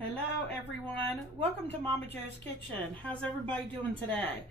Hello everyone, welcome to Momma Jo's Kitchen. How's everybody doing today?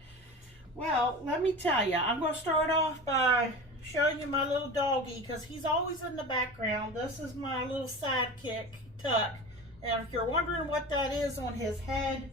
Well, let me tell you, I'm going to start off by showing you my little doggy because he's always in the background. This is my little sidekick, Tuck. And if you're wondering what that is on his head,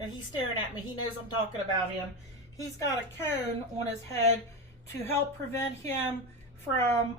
and he's staring at me, he knows I'm talking about him. He's got a cone on his head to help prevent him from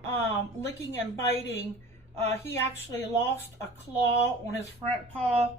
licking and biting. He actually lost a claw on his front paw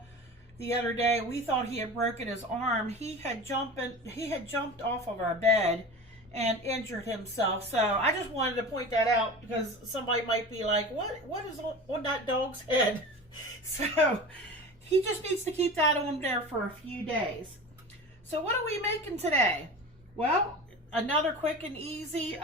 the other day. We thought he had broken his arm. He had jumped off of our bed and injured himself. So I just wanted to point that out because somebody might be like, what is on that dog's head? So he just needs to keep that on there for a few days. So what are we making today? Well, another quick and easy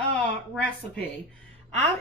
recipe.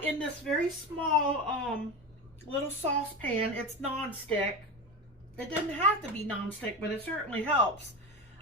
In this very small little saucepan, it's non-stick. It doesn't have to be non-stick, but it certainly helps.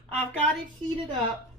I've got it heated up,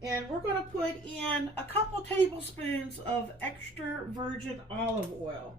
and we're going to put in a couple tablespoons of extra virgin olive oil.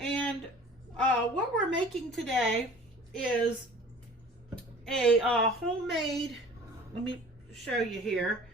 And what we're making today is a homemade, let me show you here,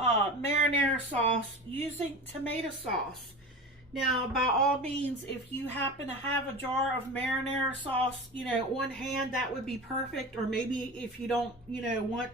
marinara sauce using tomato sauce. Now, by all means, if you happen to have a jar of marinara sauce, on hand, that would be perfect. Or maybe if you don't, want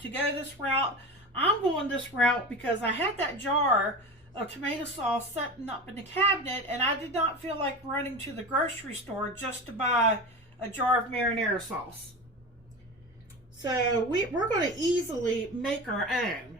to go this route, I'm going this route because I had that jar of tomato sauce sitting up in the cabinet, and I did not feel like running to the grocery store just to buy a jar of marinara sauce. So we're going to easily make our own.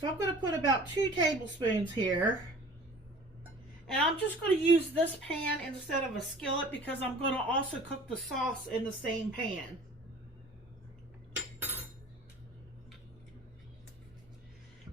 So I'm going to put about 2 tablespoons here. And I'm just going to use this pan instead of a skillet because I'm going to also cook the sauce in the same pan.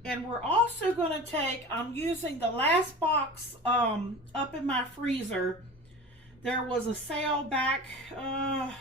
And we're also going to take, I'm using the last box up in my freezer. There was a sale back, I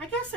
guess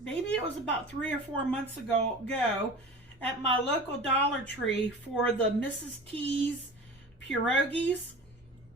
maybe it was about 3 or 4 months ago at my local Dollar Tree for the Mrs. T's Pierogies.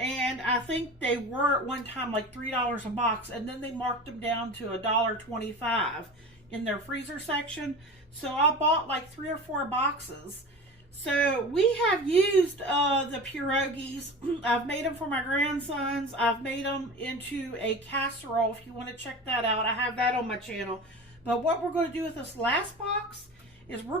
And I think they were at one time like $3 a box, and then they marked them down to $1.25 in their freezer section. So I bought like 3 or 4 boxes. So we have used the pierogies. I've made them for my grandsons. I've made them into a casserole. If you want to check that out, I have that on my channel. But what we're going to do with this last box is we're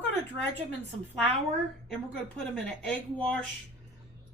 going to dredge them in some flour, and we're going to put them in an egg wash.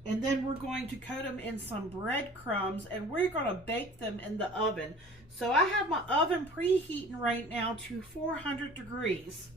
And then we're going to coat them in some breadcrumbs, and we're going to bake them in the oven. So I have my oven preheating right now to 400 degrees.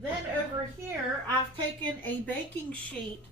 Then over here, I've taken a baking sheet,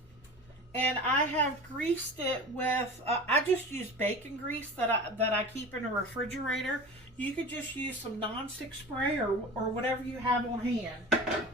and I have greased it with, I just use bacon grease that I keep in the refrigerator. You could just use some nonstick spray or whatever you have on hand.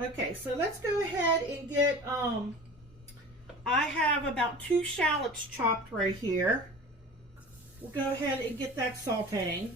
Okay, so let's go ahead and get, I have about 2 shallots chopped right here. We'll go ahead and get that sauteing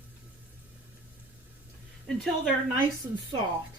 until they're nice and soft.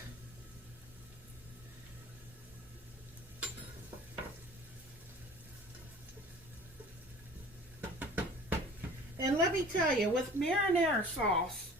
And let me tell you, with marinara sauce,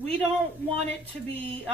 we don't want it to be,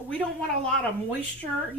we don't want a lot of moisture,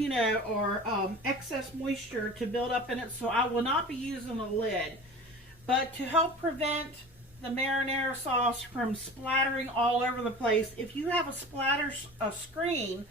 or excess moisture to build up in it, so I will not be using a lid. But to help prevent the marinara sauce from splattering all over the place, if you have a screen,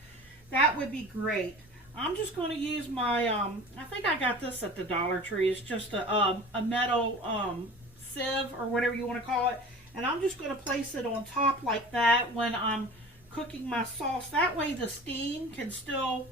that would be great. I'm just going to use my, I think I got this at the Dollar Tree. It's just a metal sieve or whatever you want to call it. And I'm just going to place it on top like that when I'm cooking my sauce. That way the steam can still,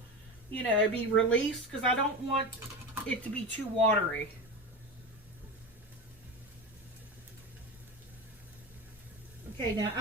be released, because I don't want it to be too watery. Okay, now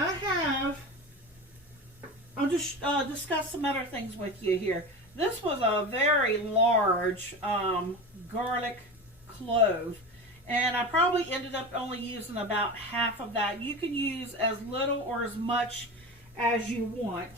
I'll just discuss some other things with you here. This was a very large garlic clove, and I probably ended up only using about half of that. You can use as little or as much as you want.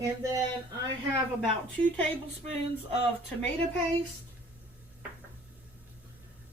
And then I have about 2 tablespoons of tomato paste.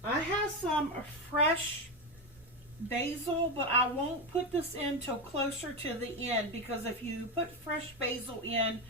I have some fresh basil, but I won't put this in till closer to the end, because if you put fresh basil in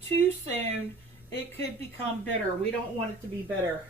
too soon, it could become bitter. We don't want it to be bitter.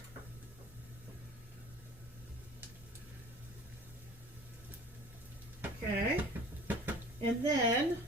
Okay, and then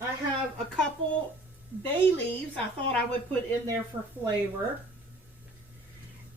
I have a couple bay leaves I thought I would put in there for flavor.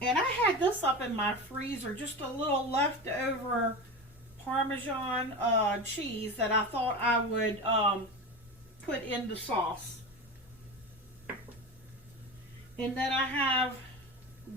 And I had this up in my freezer, just a little leftover Parmesan cheese that I thought I would put in the sauce. And then I have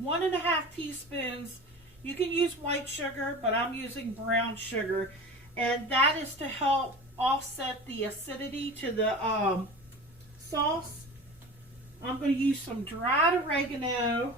1.5 teaspoons. You can use white sugar, but I'm using brown sugar. And that is to help offset the acidity to the sauce. I'm going to use some dried oregano.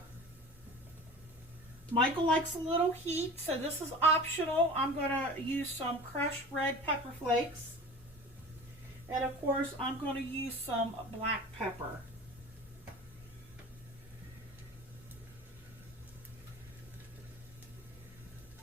Michael likes a little heat, so this is optional. I'm going to use some crushed red pepper flakes. And of course, I'm going to use some black pepper.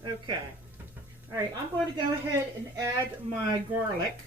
Okay. All right, I'm going to go ahead and add my garlic.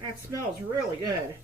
That smells really good.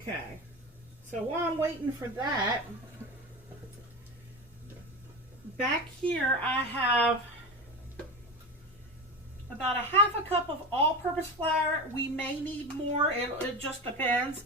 Okay, so while I'm waiting for that, back here I have about 1/2 cup of all-purpose flour. We may need more, it just depends.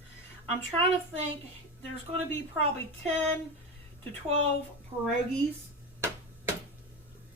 I'm trying to think, there's going to be probably 10 to 12 pierogies.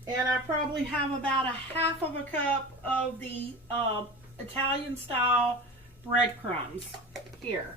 And I probably have about 1/2 cup of the Italian style breadcrumbs here.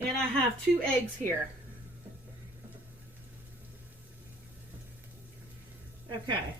And I have 2 eggs here. Okay,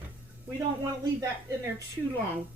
we don't want to leave that in there too long.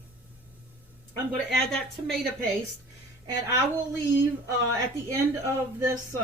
I'm going to add that tomato paste, and I will leave, at the end of this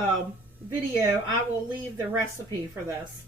video, I will leave the recipe for this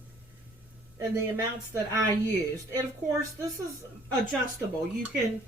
and the amounts that I used. And of course, this is adjustable. You can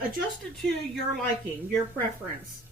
adjust it to your liking, your preference.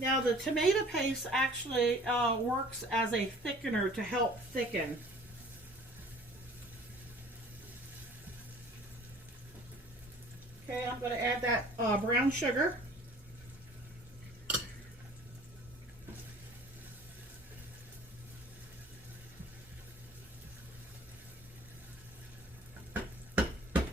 Now, the tomato paste actually works as a thickener to help thicken. Okay, I'm going to add that brown sugar.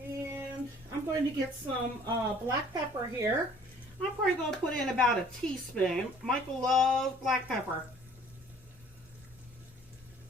And I'm going to get some black pepper here. I'm probably going to put in about a teaspoon. Michael loves black pepper.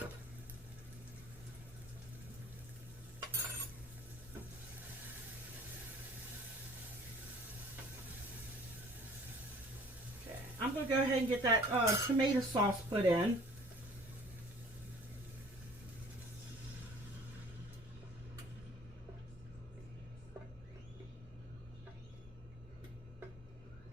Okay, I'm going to go ahead and get that tomato sauce put in.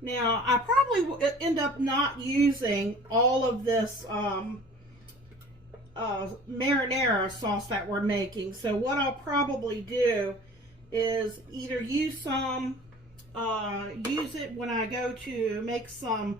Now, I probably will end up not using all of this marinara sauce that we're making. So what I'll probably do is either use some, use it when I go to make some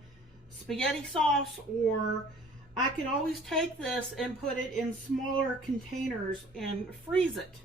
spaghetti sauce, or I can always take this and put it in smaller containers and freeze it.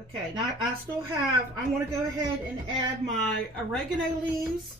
Okay, now I still have, I want to go ahead and add my oregano leaves.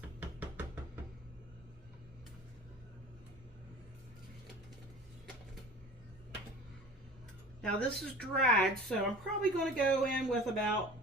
Now this is dried, so I'm probably going to go in with about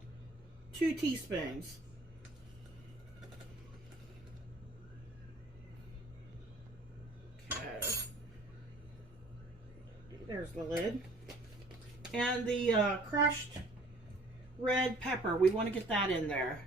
2 teaspoons. Okay. There's the lid. And the crushed red pepper, we want to get that in there.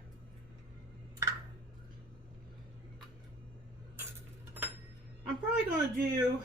I'm probably going to do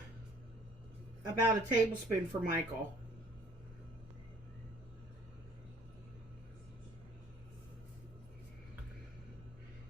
about a tablespoon for Michael.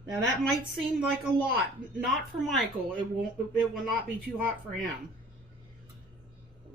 Now that might seem like a lot, not for Michael. It will not be too hot for him.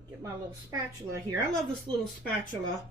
Get my little spatula here. I love this little spatula.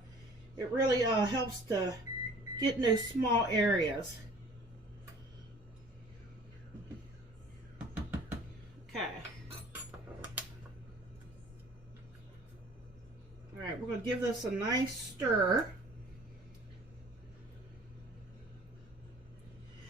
It really helps to get in those small areas. Okay. All right, we're going to give this a nice stir.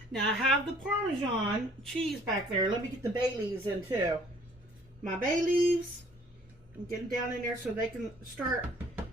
Now I have the Parmesan cheese back there. Let me get the bay leaves in too. My bay leaves, I'm getting down in there so they can start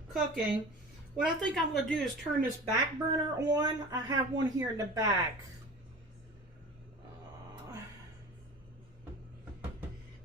cooking. What I think I'm going to do is turn this back burner on. I have one here in the back.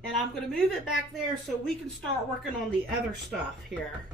And I'm going to move it back there so we can start working on the other stuff here.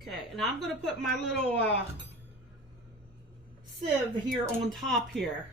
Okay, and I'm going to put my little sieve here on top here.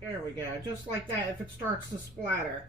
There we go, just like that if it starts to splatter.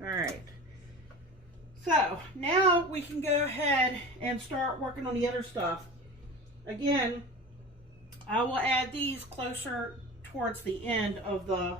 All right. So now we can go ahead and start working on the other stuff. Again, I will add these closer towards the end of the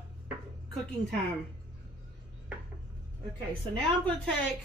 cooking time. Okay, so now I'm going to take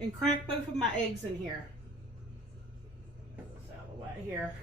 and crack both of my eggs in here. Get this out of the way here.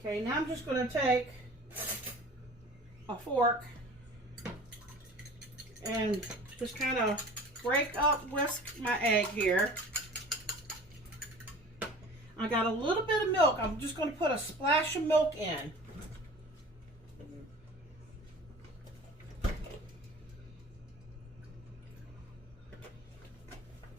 Okay, now I'm just going to take a fork and just kind of whisk my egg here. I got a little bit of milk. I'm just going to put a splash of milk in.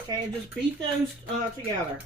Okay, and just beat those together.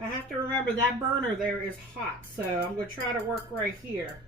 I have to remember that burner there is hot, so I'm going to try to work right here.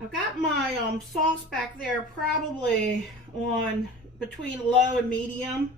I've got my sauce back there probably on between low and medium.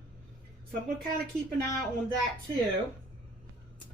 So I'm going to kind of keep an eye on that too.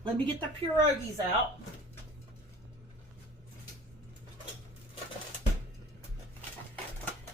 Let me get the pierogies out.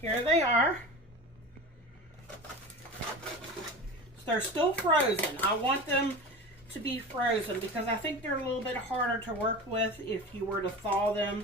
Here they are. So they're still frozen. I want them to be frozen because I think they're a little bit harder to work with if you were to thaw them.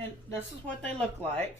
And this is what they look like.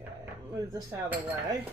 Okay, move this out of the way.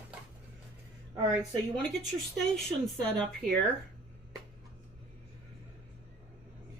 All right, so you want to get your station set up here.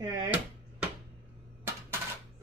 Okay.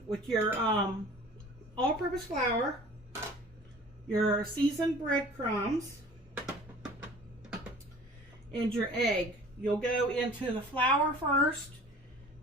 With your all-purpose flour, your seasoned breadcrumbs, and your egg. You'll go into the flour first.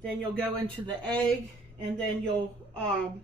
Then you'll go into the egg, and then you'll coat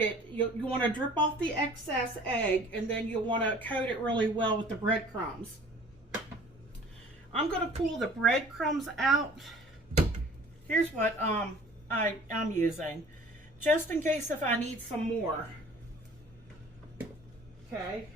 it. You want to drip off the excess egg, and then you'll want to coat it really well with the breadcrumbs. I'm going to pull the breadcrumbs out. Here's what I'm using, just in case if I need some more. Okay.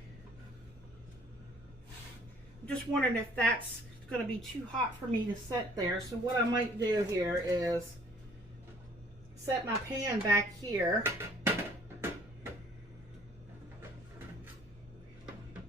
I'm just wondering if that's going to be too hot for me to set there. So what I might do here is set my pan back here.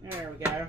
There we go.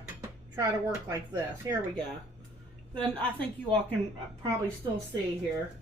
Try to work like this. Here we go. Then I think you all can probably still see here.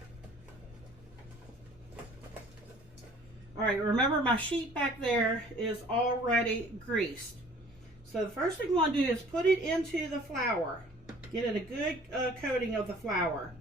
All right, remember my sheet back there is already greased. So the first thing you want to do is put it into the flour. Get it a good coating of the flour.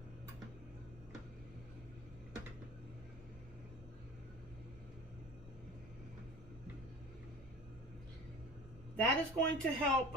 That is going to help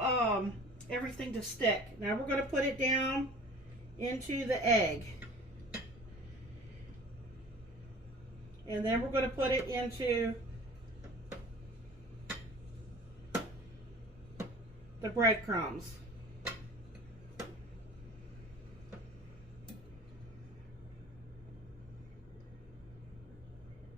everything to stick. Now we're going to put it down into the egg. And then we're going to put it into the breadcrumbs.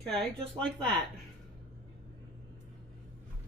Okay, just like that.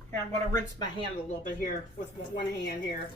Okay, I'm going to rinse my hand a little bit here with one hand here.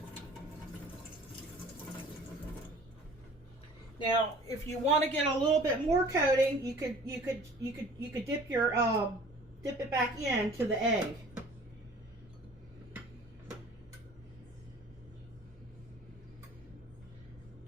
Now, if you want to get a little bit more coating, you could dip your dip it back into the egg.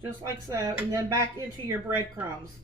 Just like so, and then back into your breadcrumbs.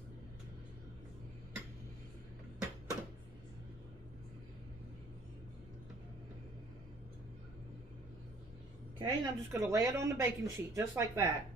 Okay, and I'm just going to lay it on the baking sheet, just like that.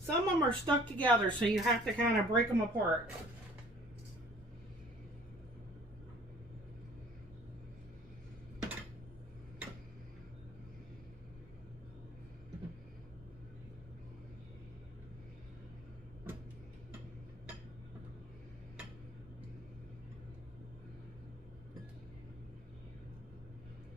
Some of them are stuck together, so you have to kind of break them apart.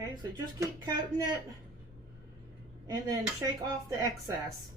Okay, so just keep coating it and then shake off the excess.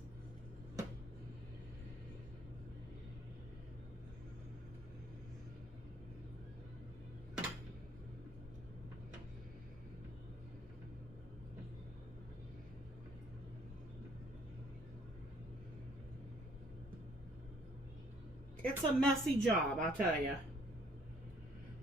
It's a messy job, I'll tell you.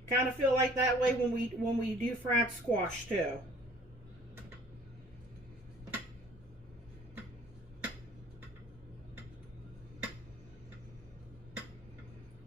Kind of feel like that way when we do fried squash too.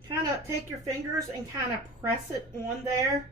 Kind of take your fingers and kind of press it on there.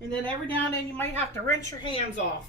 And then every now and then you might have to rinse your hands off.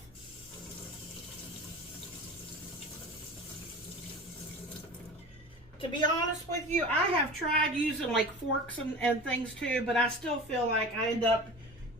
To be honest with you, I have tried using like forks and things too, but I still feel like I end up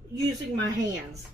using my hands.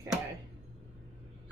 Okay.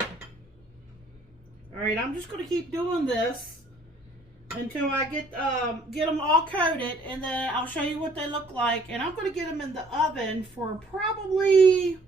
All right, I'm just going to keep doing this until I get them all coated, and then I'll show you what they look like. And I'm going to get them in the oven for probably...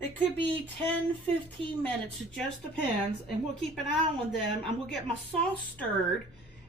it could be 10-15 minutes, it just depends, and we'll keep an eye on them. I'm gonna get my sauce stirred,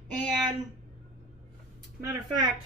and matter of fact,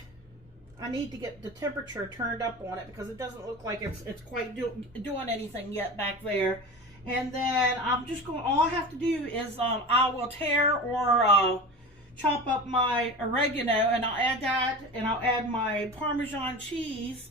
I need to get the temperature turned up on it because it doesn't look like it's quite doing anything yet back there. And then I'm just going, all I have to do is I will tear or chop up my oregano, and I'll add that, and I'll add my Parmesan cheese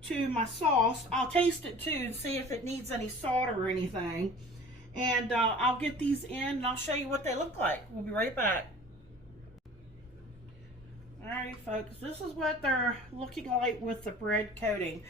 to my sauce. I'll taste it too and see if it needs any salt or anything. And I'll get these in and I'll show you what they look like. We'll be right back. Alright folks, this is what they're looking like with the bread coating.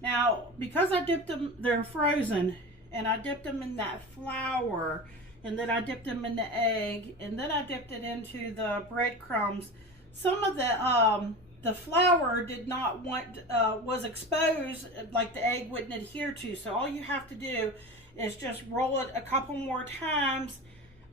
Now, because I dipped them, they're frozen, and I dipped them in that flour, and then I dipped them in the egg, and then I dipped it into the breadcrumbs. Some of the flour did not want, was exposed, like the egg wouldn't adhere to. So all you have to do is just roll it a couple more times,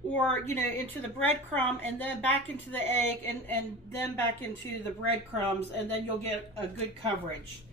or, you know, into the breadcrumb, and then back into the egg, and then back into the breadcrumbs, and then you'll get a good coverage.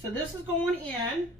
So this is going in.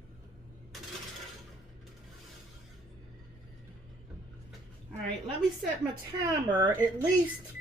All right, let me set my timer at least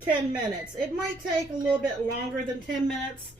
10 minutes. It might take a little bit longer than 10 minutes.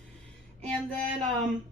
And then I'm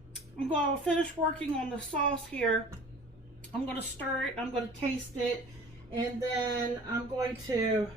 going to finish working on the sauce here. I'm going to stir it, I'm going to taste it, and then I'm going to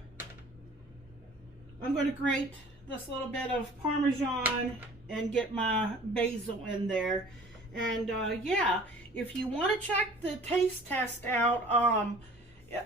grate this little bit of Parmesan and get my basil in there. And yeah, if you want to check the taste test out,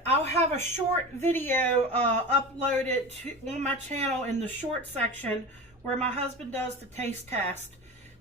I'll have a short video uploaded on my channel in the short section where my husband does the taste test.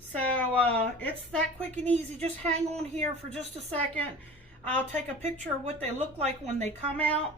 So it's that quick and easy. Just hang on here for just a second. I'll take a picture of what they look like when they come out,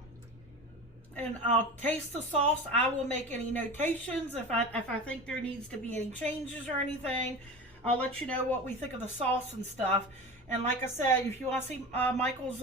and I'll taste the sauce. I will make any notations if I think there needs to be any changes or anything. I'll let you know what we think of the sauce and stuff. And like I said, if you want to see Michael's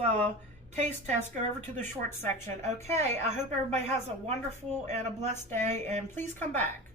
taste test, go over to the short section. Okay, I hope everybody has a wonderful and a blessed day, and please come back.